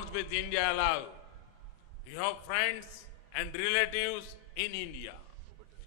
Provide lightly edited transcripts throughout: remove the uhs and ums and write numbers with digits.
bonds with India alive. You have friends and relatives in India.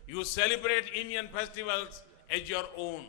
You celebrate Indian festivals as your own.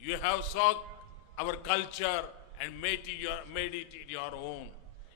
You have sought our culture and made it your own.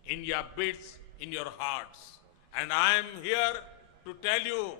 India beats in your hearts. And I am here to tell you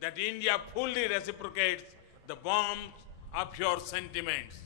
that India fully reciprocates the warmth of your sentiments.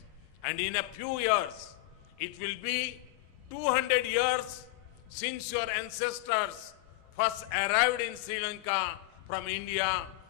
And in a few years, it will be 200 years since your ancestors first arrived in Sri Lanka from India.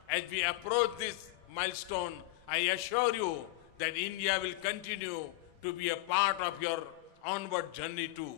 As we approach this milestone, I assure you that India will continue to be a part of your onward journey too.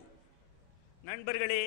நண்பர்களே,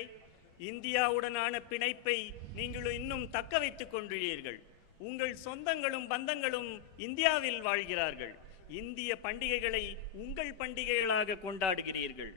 இந்தியாவுடனான பிணைப்பை நீங்கள் இன்னும் தக்க வைத்துக் கொண்டுள்ளீர்கள். உங்கள் சொந்தங்களும் பந்தங்களும் இந்தியாவில் வாழ்கிறார்கள். இந்திய பண்டிகைகளை உங்கள் பண்டிகைகளாக கொண்டாடுகிறீர்கள்.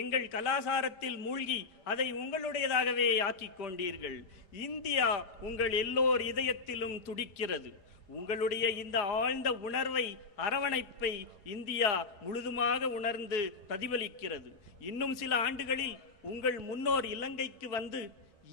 எங்கள் கலாச்சாரத்தில் மூழ்கி அதை உங்களுடையதாகவே ஆக்கிக் கொண்டீர்கள். இந்தியா உங்கள் எல்லோர் இதயத்திலும் துடிக்கிறது. உங்களுடைய இந்த ஆழ்ந்த உணர்வை, அரவணைப்பை இந்தியா முழுதுமாக உணர்ந்து பிரதிபலிக்கிறது. இன்னும் சில ஆண்டுகளில் உங்கள் முன்னோர் இலங்கைக்கு வந்து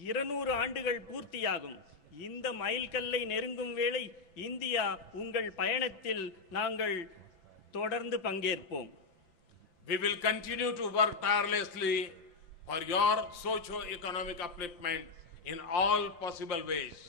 200 ஆண்டுகள் பூர்த்தியாகும். இந்த மைல்கல்லை நெருங்கும் வேளை இந்தியா உங்கள் பயணத்தில் நாங்கள் தொடர்ந்து பங்கேற்போம். We will continue to work tirelessly for your socio-economic upliftment in all possible ways.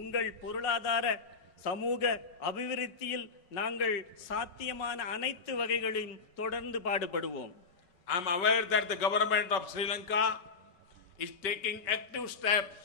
உங்கள் பொருளாதார சமூக அபிவிருத்தியில் நாங்கள் சாத்தியமான அனைத்து வகைகளையும் தொடர்ந்து பாடுபடுவோம். I am aware that the government of Sri Lanka is taking active steps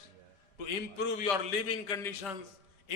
to improve your living conditions,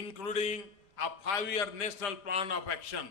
including a 5-year national plan of action.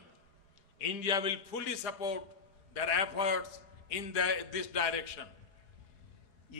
India will fully support their efforts in this direction.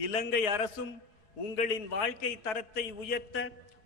இலங்கை அரசும் உங்களின் வாழ்க்கை தரத்தை உயர்த்த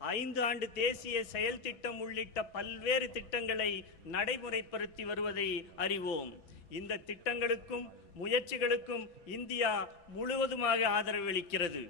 5 ஆண்டு தேசிய செயல் திட்டம் உள்ளிட்ட பல்வேறு திட்டங்களை நடைமுறைப்படுத்தி வருவதை அறிவோம். இந்த திட்டங்களுக்கும் முயற்சிகளுக்கும் இந்தியா முழுவதுமாக ஆதரவளிக்கிறது.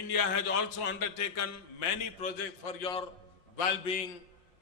India has also undertaken many projects for your well-being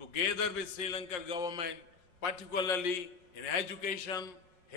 together with Sri Lankan government, particularly in education,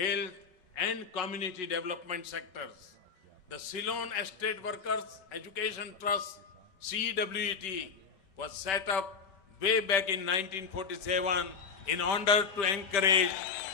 health and community development sectors. The Ceylon Estate Workers Education Trust, CWET, was set up way back in 1947 in order to encourage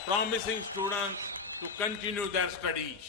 promising students to continue their studies.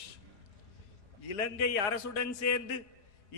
இலங்கை அரசுடன் சேர்ந்து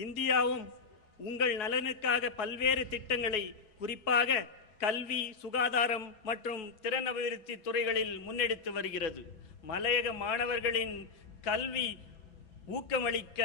இந்தியாவும் உங்கள் நலனுக்காக பல்வேறு திட்டங்களை, குறிப்பாக கல்வி, சுகாதாரம் மற்றும் திறன் அபிவிருத்தி துறைகளில் முன்னெடுத்து வருகிறது. மலையக மாணவர்களின் கல்வி ஊக்கமளிக்க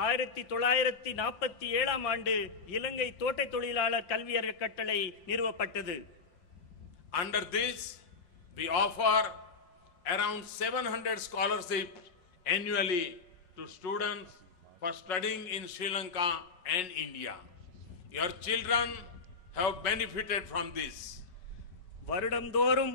1947 ஆண்டு இலங்கை தோட்ட தொழிலாளர் கல்வி அறக்கட்டளை நிறுவப்பட்டது. Under this, we offer around 700 scholarships annually to students for studying in Sri Lanka and India. Your children have benefited from this. வருடந்தோறும்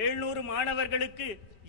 700 மாணவர்களுக்கு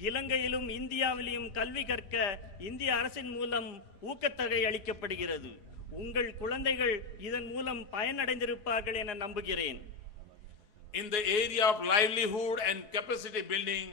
இலங்கையிலும் இந்தியாவிலும் கல்வி கற்க இந்திய அரசின் மூலம் ஊக்கத்தொகை அளிக்கப்படுகிறது. உங்கள் குழந்தைகள் இதன் மூலம் பயனடைந்திருப்பார்கள் என நம்புகிறேன். In the area of livelihood and capacity building,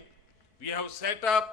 we have set up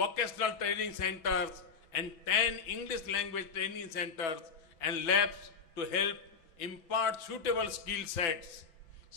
vocational training centers and 10 English language training centers and labs to help impart suitable skill sets.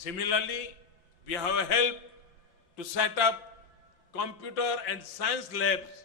Similarly, we have helped to set up computer and science labs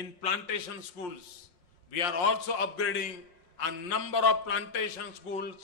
in plantation schools. We are also upgrading a number of plantation schools.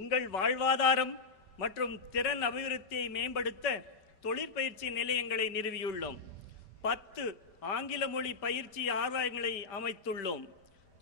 உங்கள் வாழ்வாதாரம் மற்றும் திறன் அபிவிருத்தியை மேம்படுத்த தொழிற்பயிற்சி நிலையங்களை நிறுவியுள்ளோம். 10 ஆங்கில மொழி பயிற்சி ஆய்வகங்களை அமைத்துள்ளோம்.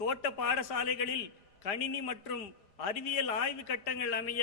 தோட்ட பாடசாலைகளில் கணினி மற்றும் அறிவியல் ஆய்வு கட்டங்கள் அமைய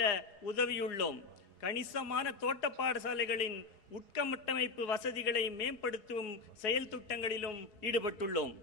உதவியுள்ளோம். கணிசமான தோட்ட பாடசாலைகளின் உட்கட்டமைப்பு வசதிகளை மேம்படுத்தும் செயல் திட்டங்களிலும் ஈடுபட்டுள்ளோம்.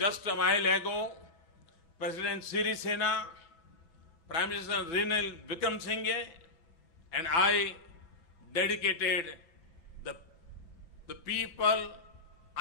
Just a while ago, President Sirisena, Prime Minister Ranil Wickremesinghe, and I dedicated the people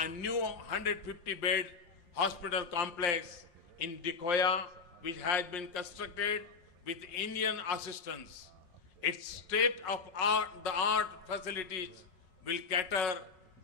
a new 150-bed hospital complex in Dikoya, which has been constructed with Indian assistance. Its state-of-the-art facilities will cater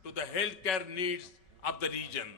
to the healthcare needs of the region.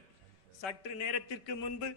சற்று நேரத்திற்கு முன்பு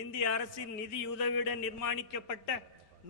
இந்திய அரசின் நிதியுதவியுடன் நிர்மாணிக்கப்பட்ட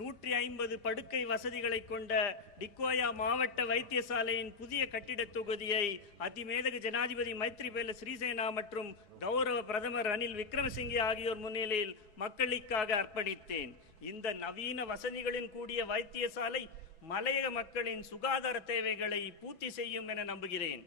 150 படுக்கை வசதிகளை கொண்ட டிக்கோயா மாவட்ட வைத்தியசாலையின் புதிய கட்டிடத் தொகுதியை அதிமேதகு ஜனாதிபதி மைத்ரிபால சிறிசேனா மற்றும் கௌரவ பிரதமர் ரணில் விக்ரமசிங்கே ஆகியோர் முன்னிலையில் மக்களுக்காக அர்ப்பணித்தேன். இந்த நவீன வசதிகளின் கூடிய வைத்தியசாலை மலையக மக்களின் சுகாதார தேவைகளை பூர்த்தி செய்யும் என நம்புகிறேன்.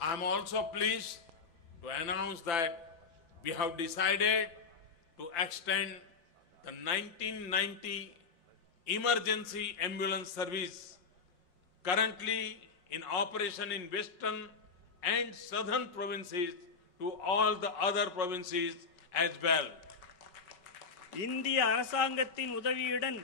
I am also pleased to announce that we have decided to extend the 1990 emergency ambulance service currently in operation in western and southern provinces to all the other provinces as well. இந்திய அரசாங்கத்தின் உதவியுடன்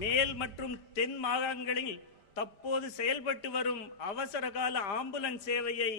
மேல் மற்றும் தென் மாகாணங்களில் தற்போது செயல்பட்டு வரும் அவசரகால ஆம்புலன்ஸ் சேவையை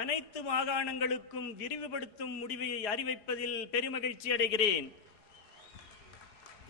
அனைத்து மாகாணங்களுக்கும் விரிவுபடுத்தும் முடிவை அறிவிப்பதில் பெருமகிழ்ச்சி அடைகிறேன்.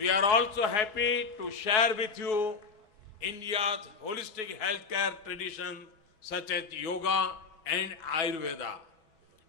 We are also happy to share with you India's holistic healthcare traditions such as yoga and Ayurveda.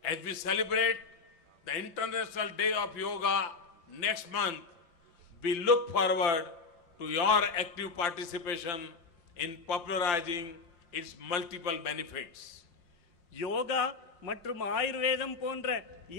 As we celebrate the International Day of Yoga next month, we look forward to your active participation in popularizing its multiple benefits. Yoga மற்றும் ஆயுர்வேதம் போன்ற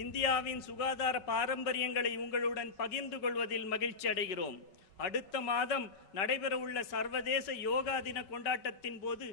இந்தியாவின் சுகாதார பாரம்பரியங்களை உங்களுடன் பகிர்ந்து கொள்வதில் மகிழ்ச்சி அடைகிறோம். அடுத்த மாதம் நடைபெறவுள்ள சர்வதேச யோகா தின கொண்டாட்டத்தின் போது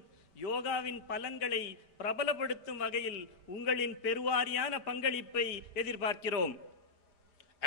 யோகாவின் பலன்களை பிரபலப்படுத்தும் வகையில் உங்களின் பெருவாரியான பங்களிப்பை எதிர்பார்க்கிறோம்.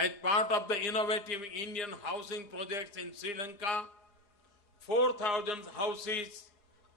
As part of the innovative Indian housing projects in Sri Lanka, 4,000 houses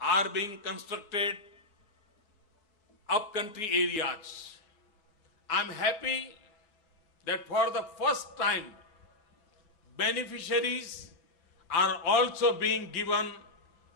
are being constructed up-country areas. I am happy that for the first time, beneficiaries are also being given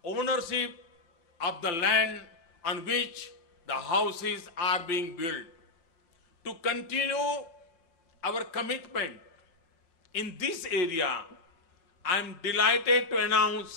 ownership of the land on which the houses are being built. To continue our commitment in this area, I am delighted to announce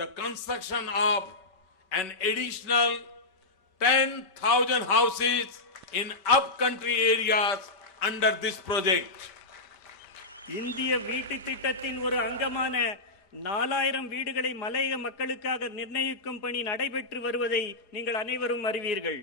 the construction of an additional 10,000 houses in up-country areas under this project. இந்திய வீட்டு திட்டத்தின் ஒரு அங்கமான 4000 வீடுகளை மலையக மக்களுக்காக நிர்ணயிக்கும் பணி நடைபெற்று வருவதை நீங்கள் அனைவரும் அறிவீர்கள்.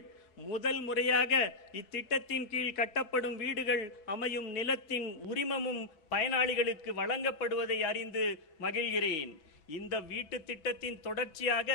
முதல் முறையாக இத்திட்டத்தின் கீழ் கட்டப்படும் வீடுகள் அமையும் நிலத்தின் உரிமமும் பயனாளிகளுக்கு வழங்கப்படுவதை அறிந்து மகிழ்கிறேன். இந்த வீட்டு திட்டத்தின் தொடர்ச்சியாக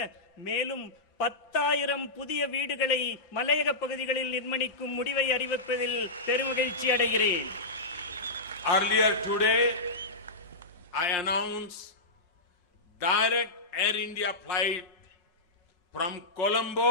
மேலும் 10,000 புதிய வீடுகளை மலையக பகுதிகளில் நிர்மாணிக்கும் முடிவை அறிவிப்பதில் பெருமகிழ்ச்சி அடைகிறேன். Earlier today, I announced direct Air India flight from Colombo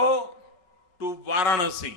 to Varanasi.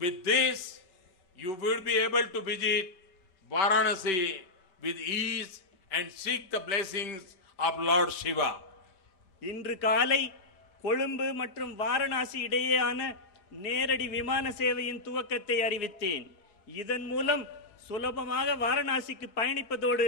With this, you will be able to visit Varanasi with ease and seek the blessings of Lord Shiva. இன்று காலை கொழும்பு மற்றும் வாரணாசி இடையேயான நேரடி விமான சேவையின் துவக்கத்தை அறிவித்தேன். இதன் மூலம் சுலபமாக வாரணாசிக்கு பயணிப்பதோடு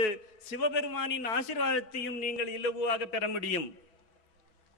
சிவபெருமானின் ஆசீர்வாதத்தையும் நீங்கள் இலகுவாக பெற முடியும்.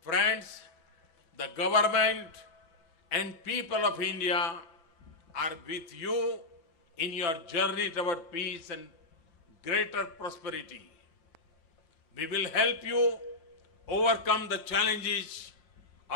Friends, the government and people of India are with you in your journey toward peace and greater prosperity. We will help you overcome the challenges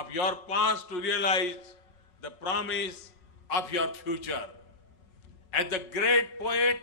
of your past to realize the promise of your future. As the great poet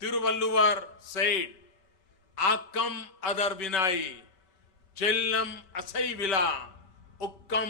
Thiruvalluvar said, Akkam adar vinai, chellam asai vila, ukkam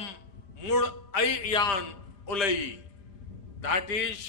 mud ayyan ulai. That is,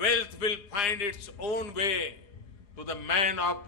wealth will find its own way to the man of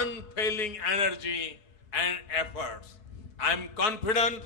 unfailing energy and efforts. I am confident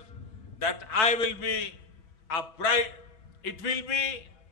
that it will be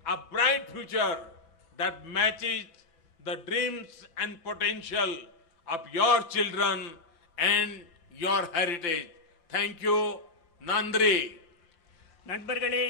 a bright future that matches the dreams and potential of your children and your heritage. Thank you, Nandri. நண்பர்களே,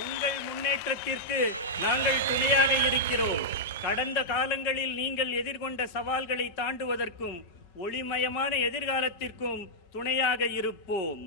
உங்கள் முன்னேற்றத்திற்கு நாங்கள் துணையாக இருக்கிறோம். கடந்த காலங்களில் நீங்கள் எதிர்கொண்ட சவால்களை தாண்டுவதற்கும் ஒளிமயமான எதிர்காலத்திற்கும் துணையாக இருப்போம்.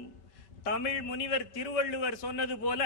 தமிழ் முனிவர் திருவள்ளுவர் சொன்னது போல,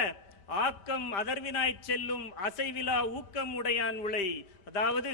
ஆக்கம் அதர்வினாய்ச் செல்லும் அசைவிலா ஊக்கம் உடையான் உளை. அதாவது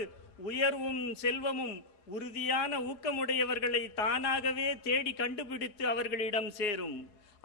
உயர்வும் செல்வமும் உறுதியான ஊக்கமுடையவர்களை தானாகவே தேடி கண்டுபிடித்து அவர்களிடம் சேரும்.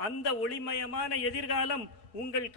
அந்த ஒளிமயமான எதிர்காலம் உங்கள்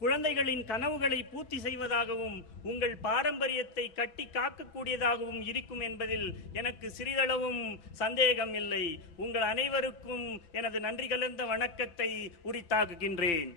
குழந்தைகளின் கனவுகளை பூர்த்தி செய்வதாகவும் உங்கள் பாரம்பரியத்தை கட்டி காக்கக்கூடியதாகவும் இருக்கும் என்பதில் எனக்கு சிறிதளவும் சந்தேகம் இல்லை. உங்கள் அனைவருக்கும் எனது நன்றி கலந்த வணக்கத்தை உரித்தாக்குகின்றேன்.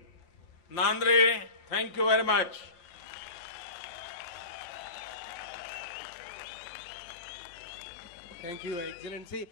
Nandre, thank you very much. Thank you, Excellency.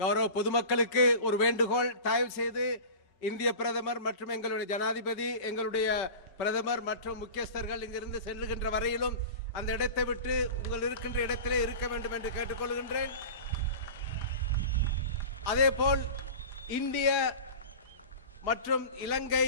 கௌரவ பொதுமக்களுக்கு ஒரு வேண்டுகோள், தயவு செய்து இந்திய பிரதமர் மற்றும் எங்களுடைய ஜனாதிபதி, எங்களுடைய பிரதமர் மற்றும் முக்கியஸ்தர்கள் இங்கிருந்து செல்லுகின்ற வரையிலும் அந்த இடத்தை விட்டு உங்கள் இருக்கின்ற இடத்திலே இருக்க வேண்டும் என்று கேட்டுக்கொள்கின்றேன். அதேபோல் இந்திய மற்றும் இலங்கை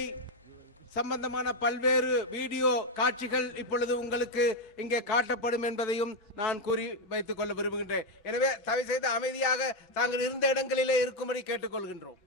சம்பந்தமான பல்வேறு வீடியோ காட்சிகள் இப்பொழுது உங்களுக்கு இங்கே காட்டப்படும் என்பதையும் நான் கூறி வைத்துக் கொள்ள விரும்புகின்றேன். எனவே தயவு செய்து அமைதியாக தாங்கள் இருந்த இடங்களிலே இருக்கும்படி கேட்டுக்கொள்கின்றோம்.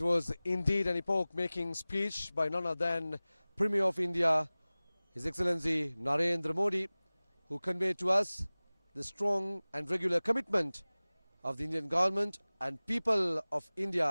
It was indeed an epoch-making speech by none other than of the environment and people of India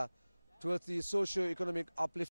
towards the socio-economic